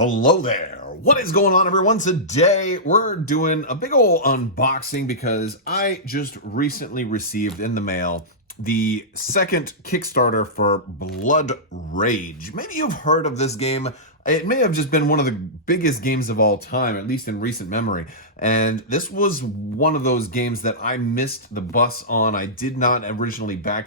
Hello there. What is going on, everyone? Today we're doing a big old unboxing because I just recently received in the mail the second Kickstarter for Blood Rage. Maybe you've heard of this game. It may have just been one of the biggest games of all time, at least in recent memory. And this was one of those games that I missed the bus on. I did not originally back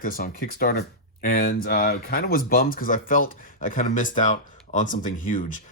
this on Kickstarter, and kind of was bummed because I felt I kind of missed out on something huge.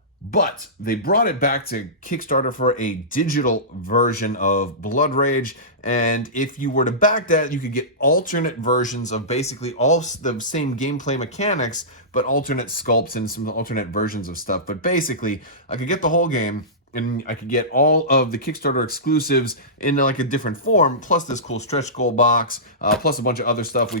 But they brought it back to Kickstarter for a digital version of Blood Rage, and if you were to back that, you could get alternate versions of basically all the same gameplay mechanics, but alternate sculpts and some alternate versions of stuff. But basically, I could get the whole game, and I could get all of the Kickstarter exclusives in like a different form, plus this cool stretch goal box, plus a bunch of other stuff. We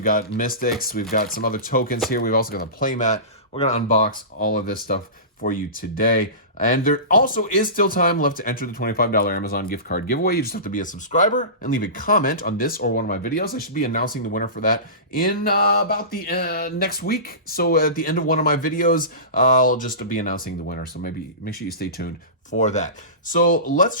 got Mystics, we've got some other tokens here, we've also got the Playmat. We're going to unbox all of this stuff for you today. And there also is still time left to enter the $25 Amazon gift card giveaway. You just have to be a subscriber and leave a comment on this or one of my videos. I should be announcing the winner for that in about the next week. So at the end of one of my videos, I'll just be announcing the winner. So maybe make sure you stay tuned for that. So let's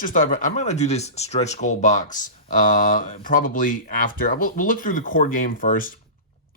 just dive right. I'm going to do this stretch goal box probably after. We'll look through the core game first,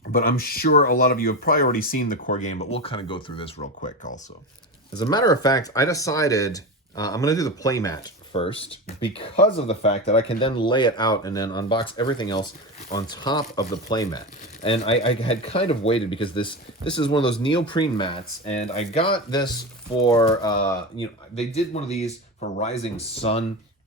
but I'm sure a lot of you have probably already seen the core game, but we'll kind of go through this real quick also. As a matter of fact, I decided I'm going to do the playmat first because of the fact that I can then lay it out and then unbox everything else on top of the playmat. And I had kind of waited because this is one of those neoprene mats, and I got this for, they did one of these for Rising Sun,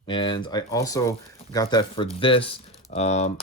and I also got that for this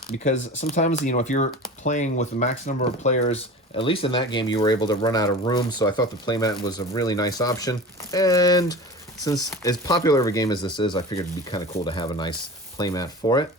because sometimes, if you're playing with the max number of players, at least in that game, you were able to run out of room, so I thought the playmat was a really nice option. And since as popular of a game as this is, I figured it'd be kind of cool to have a nice playmat for it.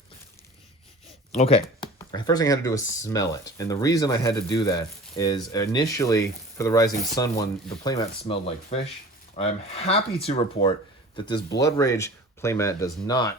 Okay, the first thing I had to do was smell it. And the reason I had to do that is initially, for the Rising Sun one, the playmat smelled like fish. I'm happy to report that this Blood Rage playmat does not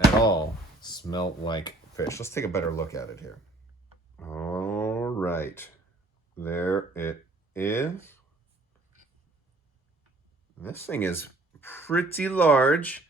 at all smell like fish. Let's take a better look at it here. All right. There it is. This thing is pretty large.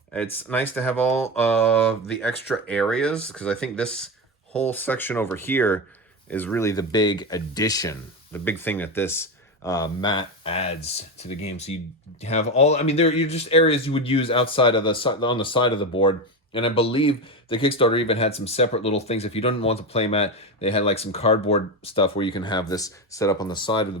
It's nice to have all of the extra areas because I think this whole section over here is really the big addition, the big thing that this mat adds to the game. So you have all, they're just areas you would use outside of on the side of the board. And I believe the Kickstarter even had some separate little things. If you didn't want the playmat, they had like some cardboard stuff where you can have this set up on the side of the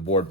board.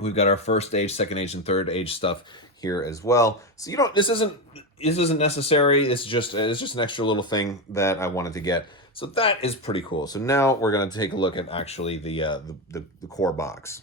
We've got our first age, second age, and third age stuff here as well. So this isn't necessary. It's just an extra little thing that I wanted to get. So that is pretty cool. So now we're going to take a look at actually the core box.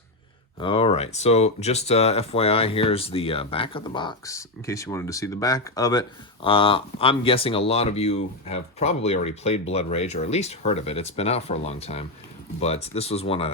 All right, so just FYI, here's the back of the box, in case you wanted to see the back of it. I'm guessing a lot of you have probably already played Blood Rage, or at least heard of it. It's been out for a long time, but this was one that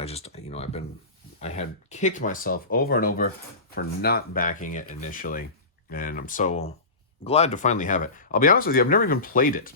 I had kicked myself over and over for not backing it initially, and I'm so glad to finally have it. I'll be honest with you, I've never even played it.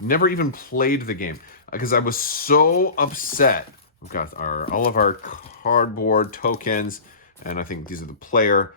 Never even played the game, because I was so upset. We've got all of our cardboard tokens, and I think these are the player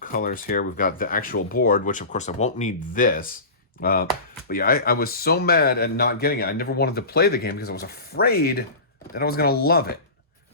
colors here. We've got the actual board, which of course I won't need this. But yeah, I was so mad at not getting it. I never wanted to play the game because I was afraid that I was going to love it.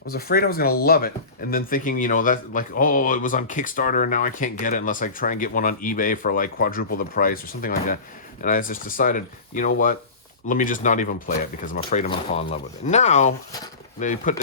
I was afraid I was going to love it, and then thinking, that like, oh, it was on Kickstarter, and now I can't get it unless I try and get one on eBay for like quadruple the price or something like that. And I just decided, you know what? Let me just not even play it because I'm afraid I'm going to fall in love with it. Now,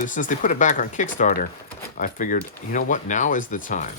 since they put it back on Kickstarter, I figured, you know what? Now is the time.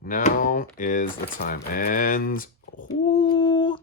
Now is the time. And, oh,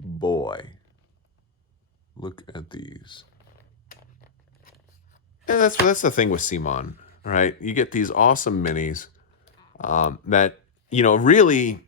boy. Look at these. And that's the thing with CMON, right? You get these awesome minis that, really,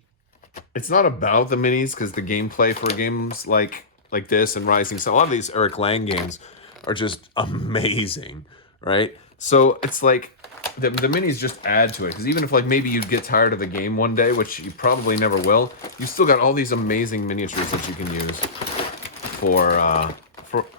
it's not about the minis because the gameplay for games like this and Rising Sun, a lot of these Eric Lang games are just amazing, right? So it's like the minis just add to it, because even if like maybe you'd get tired of the game one day, which you probably never will, you still got all these amazing miniatures that you can use for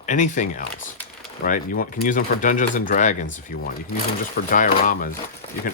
anything else, right? You can use them for Dungeons and Dragons if you want. You can use them just for dioramas. You can,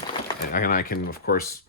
and I can of course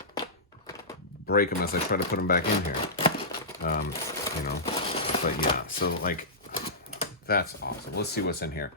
break them as I try to put them back in here. You know, but yeah, so like, that's awesome. Let's see what's in here.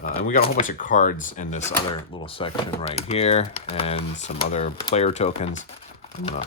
And we got a whole bunch of cards in this other little section right here, and some other player tokens. All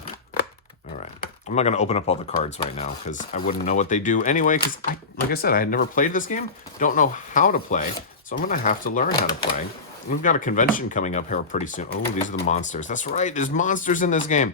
right. I'm not going to open up all the cards right now because I wouldn't know what they do anyway, because, like I said, I had never played this game, don't know how to play, so I'm going to have to learn how to play. We've got a convention coming up here pretty soon. Oh, these are the monsters. That's right, there's monsters in this game.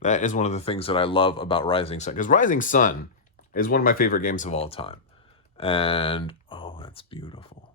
That is one of the things that I love about Rising Sun, because Rising Sun is one of my favorite games of all time. And, oh, that's beautiful.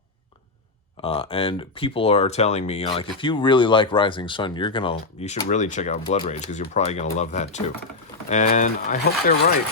And people are telling me, you know, like, if you really like Rising Sun, you should really check out Blood Rage, because you're probably gonna love that too. And I hope they're right.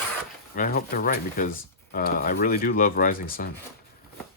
I hope they're right, because I really do love Rising Sun.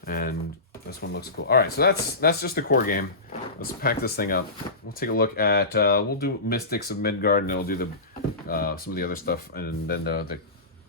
And this one looks cool. All right, so that's just the core game. Let's pack this thing up. We'll take a look at, we'll do Mystics of Midgard, and then we'll do the some of the other stuff, and then the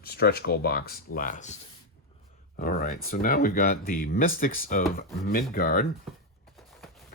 stretch goal box last. All right, so now we've got the Mystics of Midgard.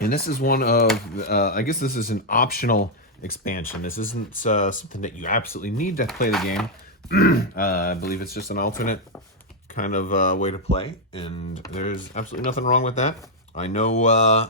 And this is one of, I guess this is an optional expansion. This isn't something that you absolutely need to play the game. I believe it's just an alternate kind of way to play, and there's absolutely nothing wrong with that. I know I'm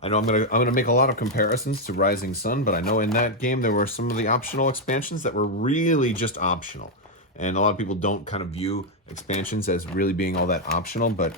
gonna make a lot of comparisons to Rising Sun, but I know in that game there were some of the optional expansions that were really just optional. And a lot of people don't kind of view expansions as really being all that optional, but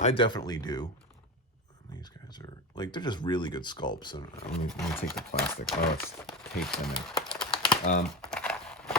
I definitely do. These guys are, like, they're just really good sculpts. And let me take the plastic. Oh, it's taped in there.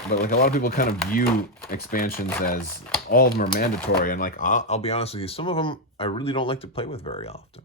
But, like, a lot of people kind of view expansions as all of them are mandatory. And, like, I'll be honest with you, some of them I really don't like to play with very often.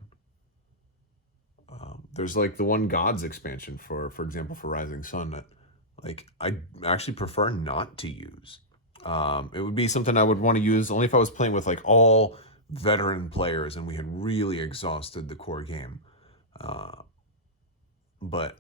There's, like, the one Gods expansion, for example, for Rising Sun, that, like, I actually prefer not to use. It would be something I would want to use only if I was playing with, like, all veteran players and we had really exhausted the core game. But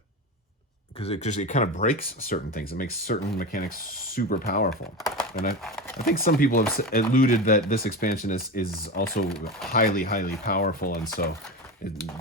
because it kind of breaks certain things, it makes certain mechanics super powerful. And I think some people have alluded that this expansion is also highly powerful, and so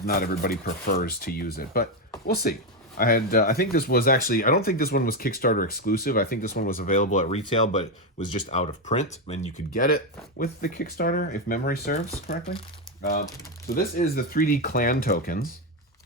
not everybody prefers to use it. But we'll see. I think this was actually, I don't think this one was Kickstarter exclusive. I think this one was available at retail, but was just out of print, and you could get it with the Kickstarter, if memory serves correctly. So this is the 3D clan tokens,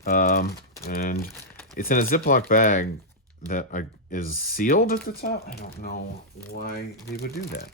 and it's in a Ziploc bag that is sealed at the top. I don't know why they would do that.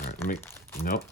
All right, nope.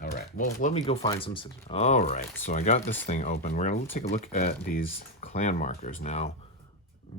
All right, well, let me go find some scissors. All right, so I got this thing open. We're gonna take a look at these clan markers. Now,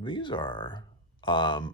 these are, how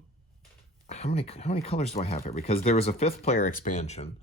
many colors do I have here? Because there was a 5th player expansion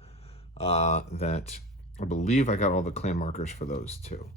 that I believe I got all the clan markers for those too.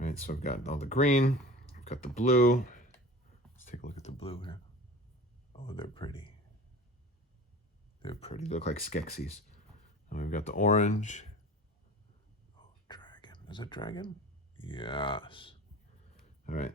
All right, so I've got all the green, I've got the blue. Let's take a look at the blue here. Oh, they're pretty. They're pretty, they look like Skeksis. And we've got the orange. Is it dragon? Yes. All right.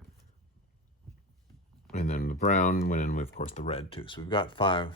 And then the brown went in with, of course, the red too. So we've got 5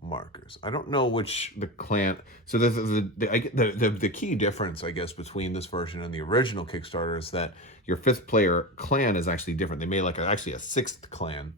markers. I don't know which the clan. So the key difference, I guess, between this version and the original Kickstarter is that your 5th player clan is actually different. They made actually a 6th clan.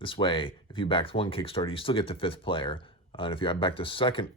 This way, if you backed one Kickstarter, you still get the 5th player. And if you add back to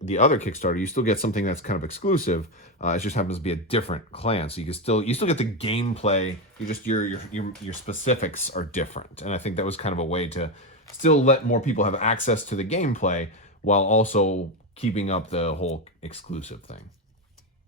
the other Kickstarter, you still get something that's kind of exclusive. It just happens to be a different clan, so you still get the gameplay. Your specifics are different, and I think that was kind of a way to still let more people have access to the gameplay while also keeping up the whole exclusive thing.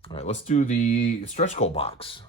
All right, let's do the stretch goal box.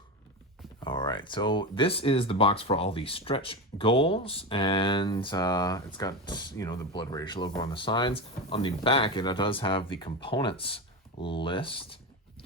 All right, so this is the box for all the stretch goals, and it's got, you know, the Blood Rage logo on the sides. On the back, it does have the components list,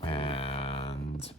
and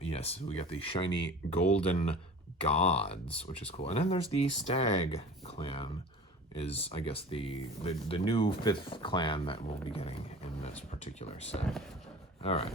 yes, we got the shiny golden gods, which is cool. And then there's the Stag clan, is I guess the new 5th clan that we'll be getting in this particular set. All right.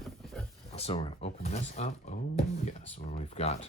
So we're going to open this up. Oh, yes. Well, we've got,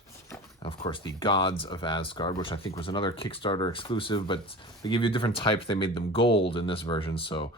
of course, the Gods of Asgard, which I think was another Kickstarter exclusive, but they give you different types. They made them gold in this version, so,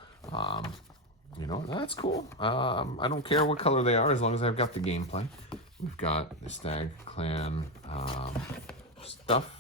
you know, that's cool. I don't care what color they are as long as I've got the gameplay. We've got the Stag Clan stuff.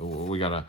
We got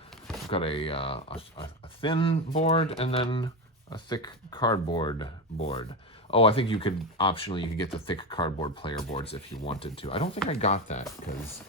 I've got a thin board and then a thick cardboard board. Oh, I think you could optionally you could get the thick cardboard player boards if you wanted to. I don't think I got that because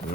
I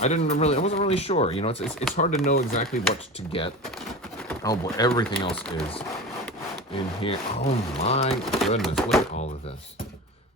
wasn't really sure. You know, it's hard to know exactly what to get. Oh boy, everything else is in here. Oh my goodness, look at all of this.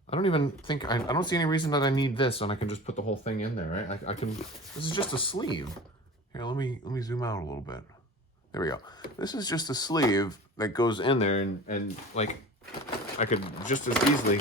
I don't even think, I don't see any reason that I need this, and I can just put the whole thing in there, right? I can, this is just a sleeve. Here, let me zoom out a little bit. There we go. This is just a sleeve that goes in there, and like, I could just as easily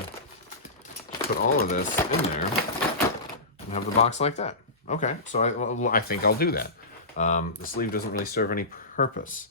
put all of this in there and have the box like that. Okay, so I think I'll do that. The sleeve doesn't really serve any purpose.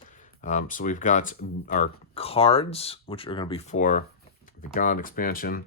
So we've got our cards, which are going to be for the God expansion.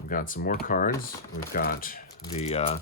We've got some more cards. We've got the,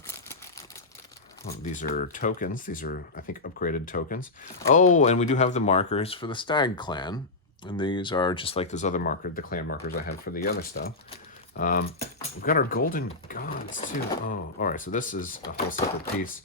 these are tokens. These are, I think, upgraded tokens. Oh, and we do have the markers for the Stag Clan. And these are just like those other markers, the clan markers I had for the other stuff. We've got our golden gods, too. Oh, all right, so this is a whole separate piece.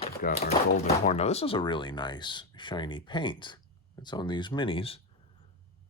We've got our golden horn. Now, this is a really nice, shiny paint. It's on these minis.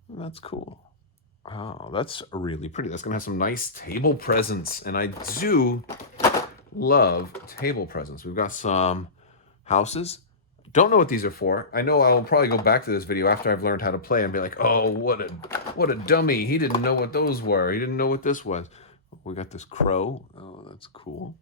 That's cool. Oh, that's really pretty. That's going to have some nice table presents. And I do love table presents. We've got some houses. Don't know what these are for. I know I'll probably go back to this video after I've learned how to play and be like, oh, what a dummy. He didn't know what those were. He didn't know what this was. We got this crow. Oh, that's cool.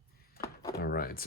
All right.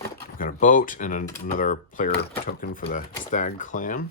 We've got a boat and another player token for the Stag Clan.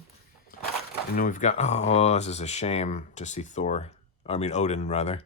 And then we've got, oh, this is a shame to see Odin, rather,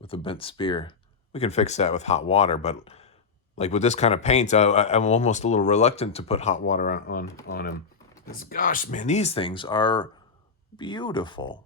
with a bent spear. We can fix that with hot water, but like with this kind of paint, I'm almost a little reluctant to put hot water on him. Because, gosh, man, these things are beautiful.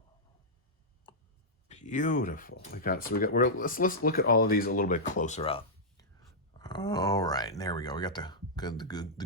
Beautiful. Let's look at all of these a little bit closer up. All right, there we go. We got the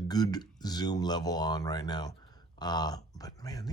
good zoom level on right now. But man,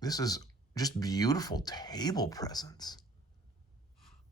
this is just beautiful table presents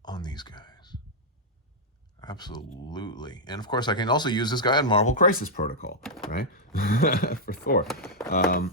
on these guys. Absolutely. And of course I can also use this guy in Marvel Crisis Protocol, right? For Thor. Oh,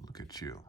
look at you.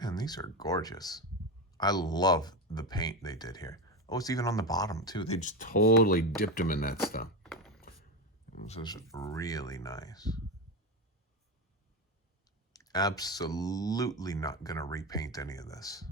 Man, these are gorgeous. I love the paint they did here. Oh, it's even on the bottom too. They just totally dipped them in that stuff. This is really nice. Absolutely not gonna repaint any of this.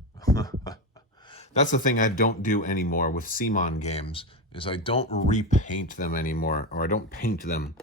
That's the thing I don't do anymore with CMON games, is I don't repaint them anymore, or I don't paint them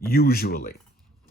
usually.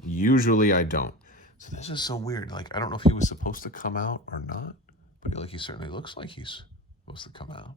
Usually I don't. So this is so weird. Like, I don't know if he was supposed to come out or not, but like he certainly looks like he's supposed to come out.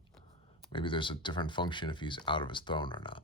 Maybe there's a different function if he's out of his throne or not.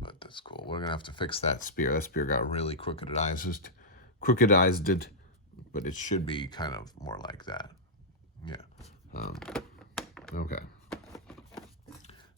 But that's cool. We're gonna have to fix that spear. That spear got really crookedized, but it should be kind of more like that. Yeah. Okay.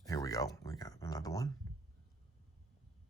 Here we go. We got another one.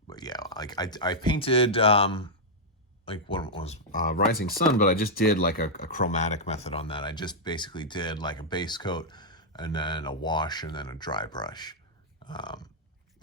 But yeah, like I painted like what it was Rising Sun, but I just did like a chromatic method on that. I just basically did like a base coat and then a wash and then a dry brush.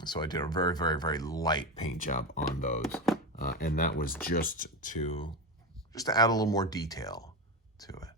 So I did a very, very, very light paint job on those. And that was just to add a little more detail to it.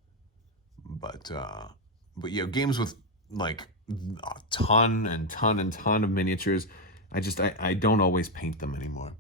But yeah, games with like a ton of miniatures, I don't always paint them anymore.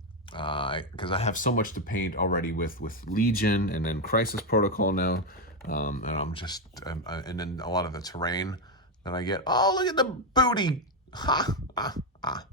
Because I have so much to paint already with Legion and then Crisis Protocol now. And and then a lot of the terrain that I get. Oh, look at the booty. Ha, ha, ha.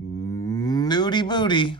Nudie booty.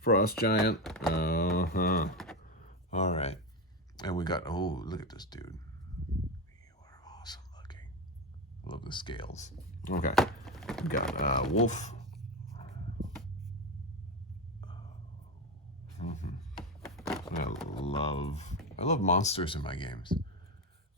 Frost Giant. Uh-huh. All right. And we got, oh, look at this dude. You are awesome looking. I love the scales. Okay. We got Wolf. I love monsters in my games.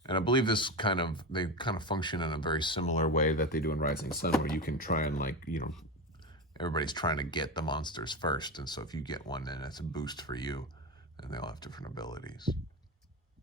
And I believe they kind of function in a very similar way that they do in Rising Sun, where you can try and everybody's trying to get the monsters first. And so if you get one, then it's a boost for you, and they'll have different abilities.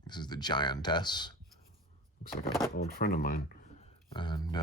This is the Giantess. Looks like an old friend of mine. And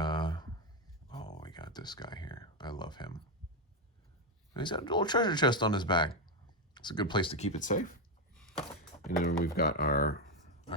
this guy here. I love him. He's got a little treasure chest on his back. It's a good place to keep it safe. And then we've got our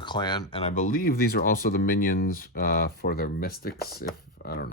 clan, and I believe these are also the minions for their mystics. If I don't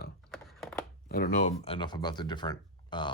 know enough about the different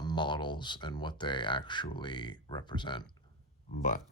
models and what they actually represent, but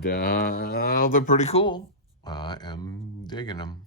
they're pretty cool. I am digging them.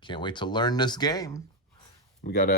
Can't wait to learn this game. We got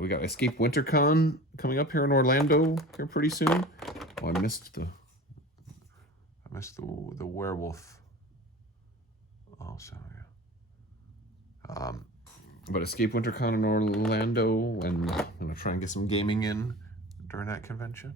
we got Escape WinterCon coming up here in Orlando here pretty soon. Oh, I missed the werewolf. Oh, so yeah. But Escape WinterCon in Orlando, and I'm gonna try and get some gaming in during that convention.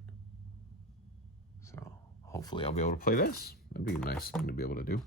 So hopefully I'll be able to play this. That'd be a nice thing to be able to do.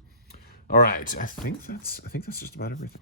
All right, I think that's just about everything.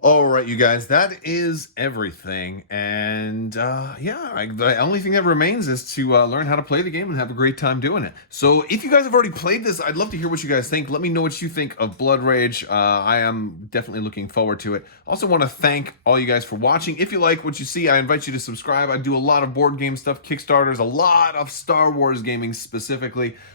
All right, you guys, that is everything. And yeah, the only thing that remains is to learn how to play the game and have a great time doing it. So if you guys have already played this, I'd love to hear what you guys think. Let me know what you think of Blood Rage. I am definitely looking forward to it. Also want to thank all you guys for watching. If you like what you see, I invite you to subscribe. I do a lot of board game stuff, Kickstarters, a lot of Star Wars gaming specifically,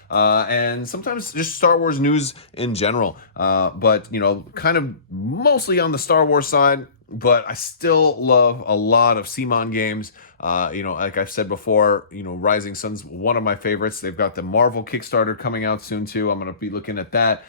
and sometimes just Star Wars news in general. But, you know, kind of mostly on the Star Wars side, but I still love a lot of CMON games. You know, like I've said before, you know, Rising Sun's one of my favorites. They've got the Marvel Kickstarter coming out soon too. I'm going to be looking at that.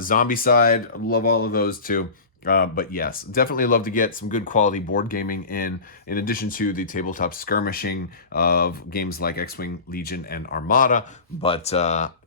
Zombie side, love all of those too. But yes, definitely love to get some good quality board gaming in addition to the tabletop skirmishing of games like X-Wing, Legion, and Armada. But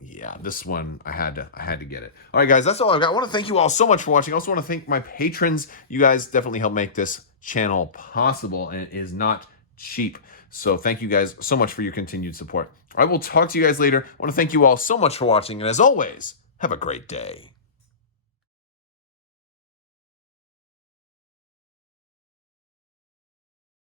yeah, this one I had to get it. All right, guys, that's all I've got. I want to thank you all so much for watching. I also want to thank my patrons. You guys definitely help make this channel possible, and it is not cheap. So thank you guys so much for your continued support. I will talk to you guys later. I want to thank you all so much for watching, and as always, have a great day.